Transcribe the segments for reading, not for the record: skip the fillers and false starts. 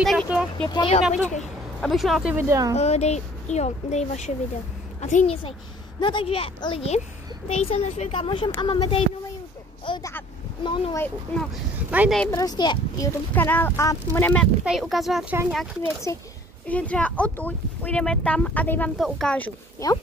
víc na to, jak mám na to, abych šel na ty videa. Dej vaše video. A ty nic nej. No takže lidi, tady jsem se svým kamošem a máme tady nový YouTube. Máme tady prostě YouTube kanál a budeme tady ukazovat třeba nějaké věci, že třeba odtud půjdeme tam a tady vám to ukážu, jo?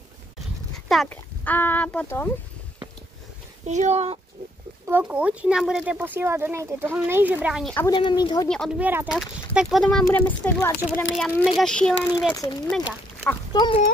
Tak a potom, že jo, pokud nám budete posílat donaty, toho nejžebrání a budeme mít hodně odběratel, tak potom vám budeme slibovat, že budeme dělat mega šílený věci, mega. A k tomu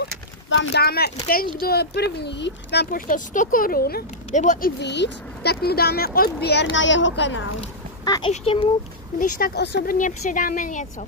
vám dáme, ten, kdo je první, nám pošle 100 korun, nebo i víc, tak mu dáme odběr na jeho kanál. A ještě mu, když tak osobně předáme něco.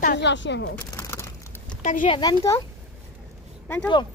Tak. Takže vem to.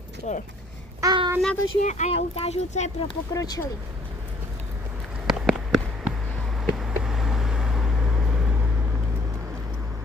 A natoč mě a já ukážu, co je pro pokročilý.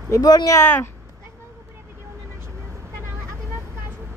Výborně. Takhle bude video na našem YouTube kanále a teď vám ukážu,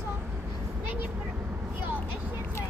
co není pro... Jo, ještě co je.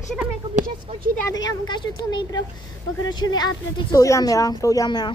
Ještě tam jako že skočíte a teď vám ukážu, co není pro pokročilý a pro ty, co to udělám já.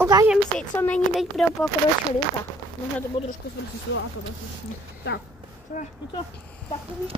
Ukážem si, co není teď pro pokročilý. Tak. Možná to bylo trošku zvrcilo a to tak. Co? Tak to víš,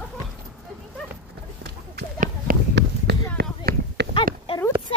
a ruce.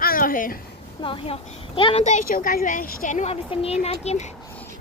A nohy. No jo. Já vám to ještě ukážu ještě jednou, abyste měli nad tím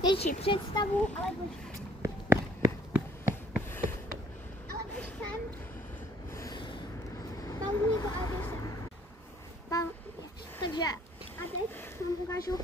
větší představu, ale buď sem. Pauzní to auto sem. Takže a teď vám ukážu,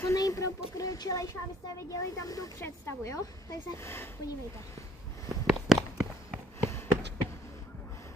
co nej pro pokročilejší, abyste viděli tam tu představu, jo? Takže se podívejte.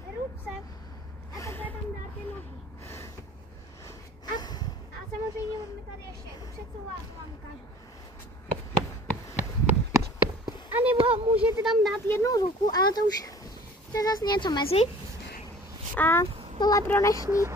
Ruce a takhle tam dáte nohy. A samozřejmě budeme tady ještě předsouvat, to vám ukážu. A nebo můžete tam dát jednu ruku, ale to už je zase něco mezi. A tohle pro dnešní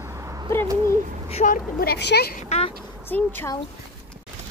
první short bude vše a zim čau.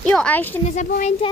Jo a ještě nezapomeňte,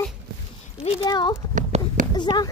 video za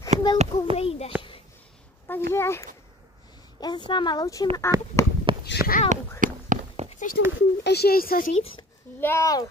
chvilku vyjde. Takže já se s váma loučím a čau. Chceš tomu ještě něco říct? No.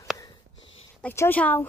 Tak čau.